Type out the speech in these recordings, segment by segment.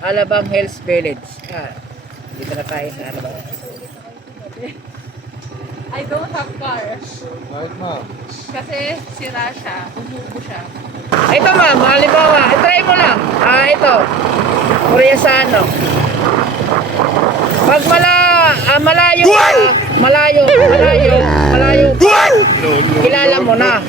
Alabang Hills Village. Dito na tayo sa Alabang. I don't have car. Right, ma'am. Kasi sira siya. Umubo siya. Ito ma'am, halimbawa, try mo lang. Ito. Korea sa ano. Pag malayo ka, malayo, kilala mo na.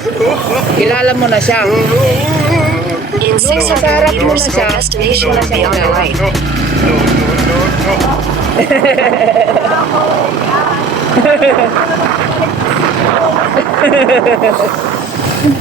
Kilala mo na siya. In 600 meters, your destination will be on the right.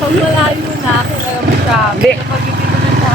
Pag malayo na, kailangan mo siya. Hindi. Pag hindi mo na siya.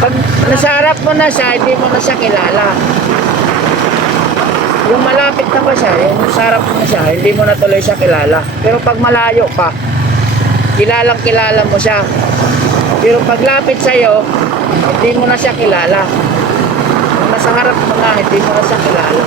Pag nasa harap mo na siya, hindi mo na siya kilala. Yung malapit na pa siya, yung nasa harap mo na siya, hindi mo na tuloy siya kilala. Pero pag malayo pa, kilalang kilala mo siya. Pero pag lapit sa'yo, hindi mo na siya kilala. Kung nasa harap mo na, hindi mo na siya kilala.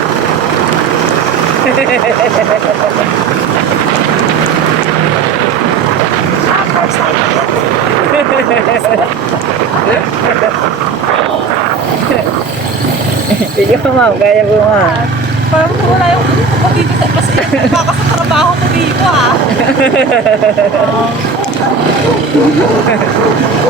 Sige ma'am, kaya po ma'am. Parang wala yung ko dito sa kasi baka sa trabaho ko dito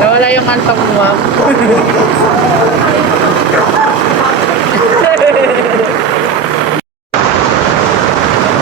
Nawala yung antok mo ma'am.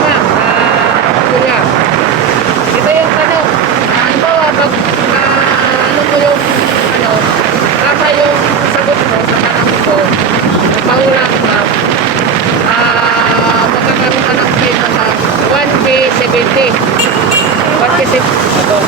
Ma'am, kuya, ito yung tanong. Halimbawa, pag ano mo yung tama yung sagot mo sa tanong ko, paulang ma'am, magkakaroon ka ng payment sa 1K70. 1K70. Ito.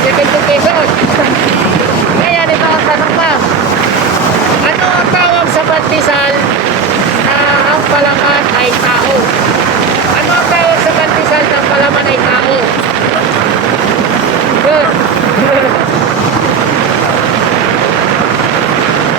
70 pesos. Ngayon, ito ang tanong ma'am. Ano ang tawag sa pandesal na ang palaman ay tao? Ano ang tawag sa pandesal na ang palaman ay tao? Good.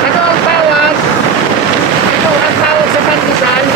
Ano ang tawag? Ano ang tawag sa pandesal na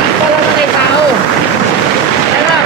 ang palaman ay tao? Ano?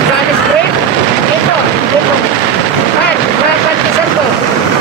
Spanish bread? Ito. Ay, pandesal ko.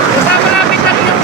Basta malapit lang yung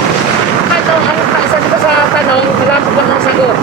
ang sagot ko sa tanong, malapit lang ang sagot.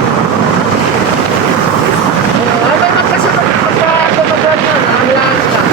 Abay magkasunod pagka-tumagwan yun, ang lahat lang.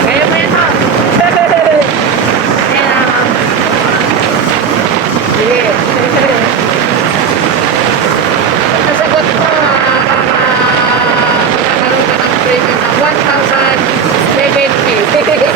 Kaya mo yan, ma'am. Sige. Pag nasagot mo, magkakaroon ka ng premium ng 1,070.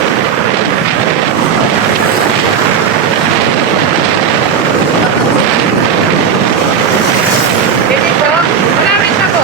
Sige po, malapit na po.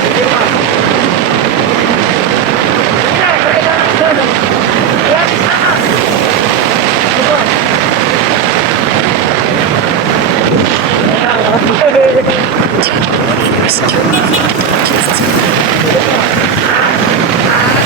Sige po.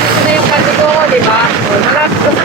Ito na yung kanto ko, di ba?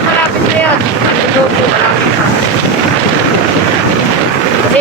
Malapit na yan. Ito po, malapit na. Kasi,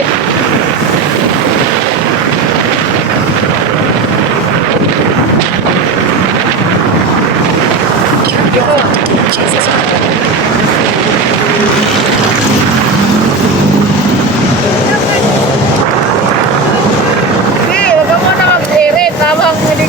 hindi, huwag ka muna mag-irit. Tamang hindi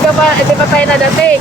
pa tayo nadating.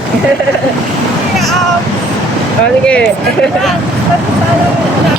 Sige.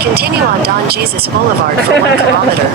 Continue on Don Jesus Boulevard for 1 kilometer.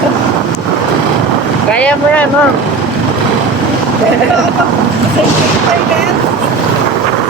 Kaya mo yan, ma'am.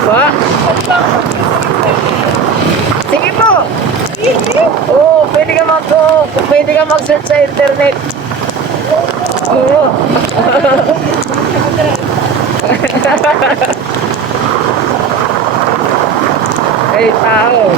Ba? Sige po. Oo, pwede ka mag-search sa internet. Oo. Ay, tao.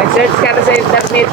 Mag-search ka na sa internet.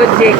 Logic.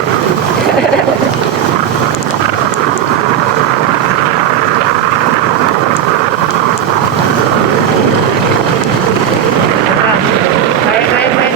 Kaya,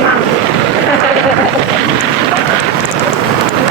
ma'am.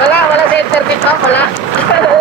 Wala sa internet mo, wala. Ano?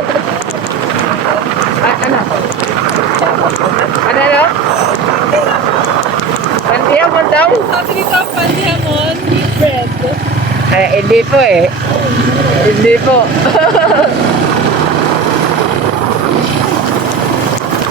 Ano? Pantiya mo daw? Sabi ni Tom Pandiamon, bread. Hindi po eh. Hindi po.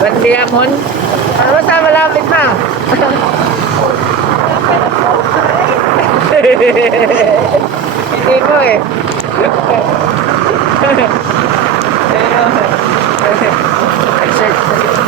Pantiamon? Basta malapit na. Hindi po eh. Search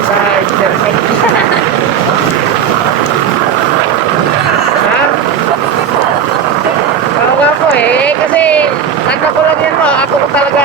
sa internet. Ha? Oo nga po eh. Kasi ano ko lang yan mo. Ako ko talaga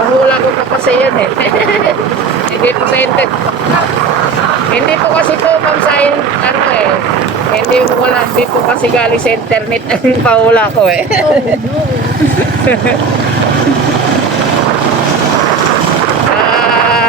pahula ko pa kasi yan eh. Hindi po sa internet. Hindi po kasi po ma'am sa ano eh. Hindi po kasi galing sa internet ang pahula ko eh.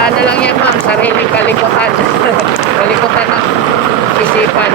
Ano lang yan ma'am, sariling kalikutan. Kalikutan ng isipan.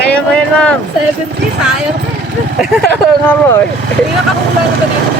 Kaya mo yan ma'am. 70, sayang. Oo nga po eh. Hindi na kakulang na ganito.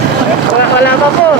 Wala pa po.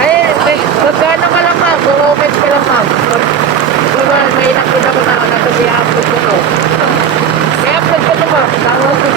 Ay, magkano ka lang ma'am? Comment ka lang ma'am. Diba, may nakita ko na kasi i-upload ko to. May upload ko to ma'am. Tawag ko.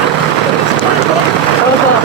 Oo.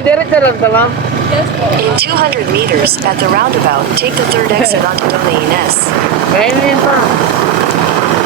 Diretso lang to ma'am. Yes po. In 200 meters, at the roundabout, take the third exit onto Dona Ines. Kaya na yun ma'am.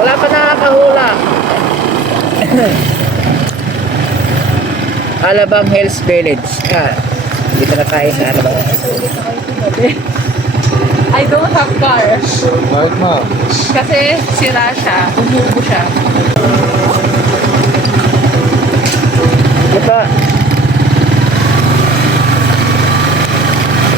Wala pa nakakahula. Alabang Hills Village. Dito na tayo sa Alabang. I don't have car. Bakit ma'am? Kasi sira siya. Umubo siya. Diba?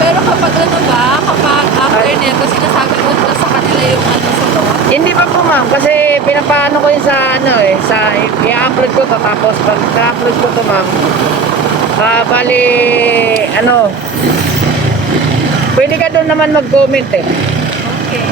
Pero kapag ano ba, kapag after nito, sinasabi ko na sa kanila yung ano sunod. Hindi pa po ma'am, kasi pinapaano ko yun sa ano eh, sa i-upload ko to, tapos pag i-upload ko to ma'am, bali, ano, pwede ka doon naman mag-comment eh. Okay.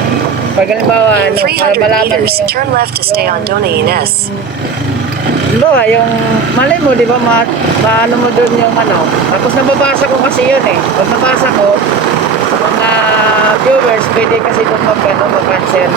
Pag halimbawa, In ano, para 300 malaman mo meters, yung, turn left to stay on Dona Ines. halimbawa, yung, malay mo, di ba, maano mo doon yung ano, tapos nababasa ko kasi yun eh. Pag nabasa ko, sa mga viewers, pwede kasi doon mag-answer.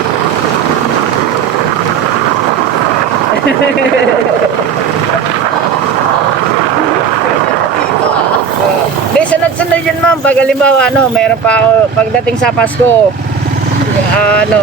Di, sunod-sunod yun ma'am. Pag halimbawa, ano, meron pa ako, pagdating sa Pasko,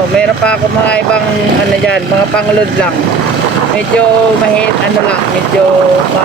meron pa ako mga ibang, ano dyan, mga pangload lang. Medyo ano lang, medyo...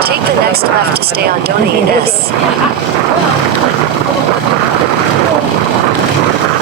Take the next left to stay on Dona Ines.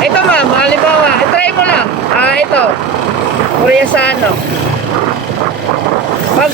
Ito ma'am, halimbawa, try mo lang. Ito, Korea sa ano. Pag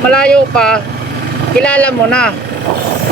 malayo pa, kilala mo na.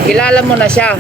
Kilala mo na siya.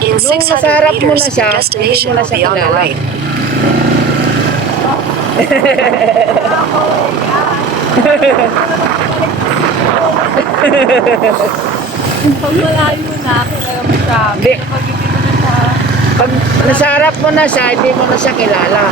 In Nung nasa harap 600 mo na meters, siya, your destination hindi mo na will siya be on the kilala. right. Pag malayo na, kailangan mo siya. Hindi. Pag hindi mo na siya, Pag nasa harap mo na siya, hindi mo na siya kilala.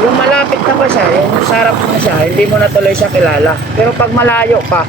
Yung malapit na pa siya, yung nasa harap mo na siya, hindi mo na tuloy siya kilala. Pero pag malayo pa,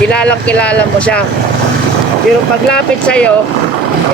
kilalang kilala mo siya. Pero pag lapit sa'yo,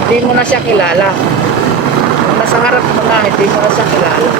hindi mo na siya kilala. Kung nasa harap mo na, hindi mo na siya kilala.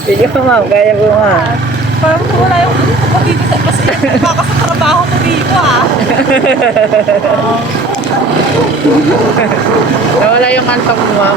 Sige ma'am, kaya po ma'am. parang wala yung ano ko dito sa kasi baka sa trabaho ko dito Nawala yung antok mo ma'am.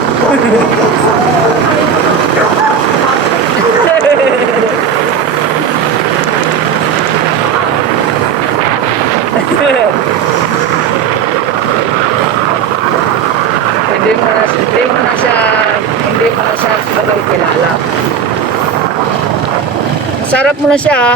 harap mo na siya,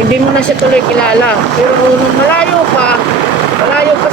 hindi mo na siya tuloy kilala. Pero nung malayo pa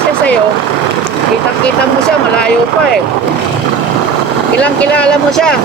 siya sa'yo, kitang-kita mo siya, malayo pa eh. Kilala mo siya.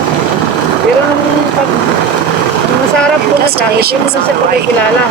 Pero nung nasa harap mo na siya, hindi mo na siya tuloy kilala.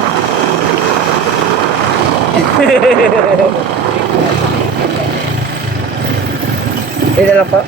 Ito lang po.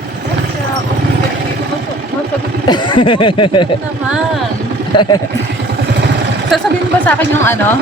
naman. Sasabihin ba sa akin yung ano?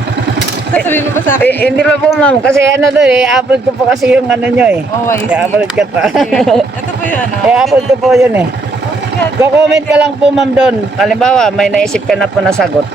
Sasabihin mo ba sa akin? Hindi pa po ma'am, kasi ano doon upload ko po kasi yung ano nyo eh. Oh, I see. I-upload ka pa. Ito po yun, ano? I-upload ko po yun eh. Oh my God. Go-comment ka lang po ma'am doon. Halimbawa, may naisip ka na po na sagot.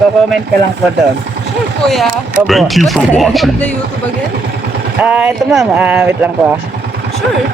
Go-comment ka lang po doon. Sure, kuya. Opo. Thank you for watching. The YouTube again? Ito ma'am, wait lang po ah. Sure.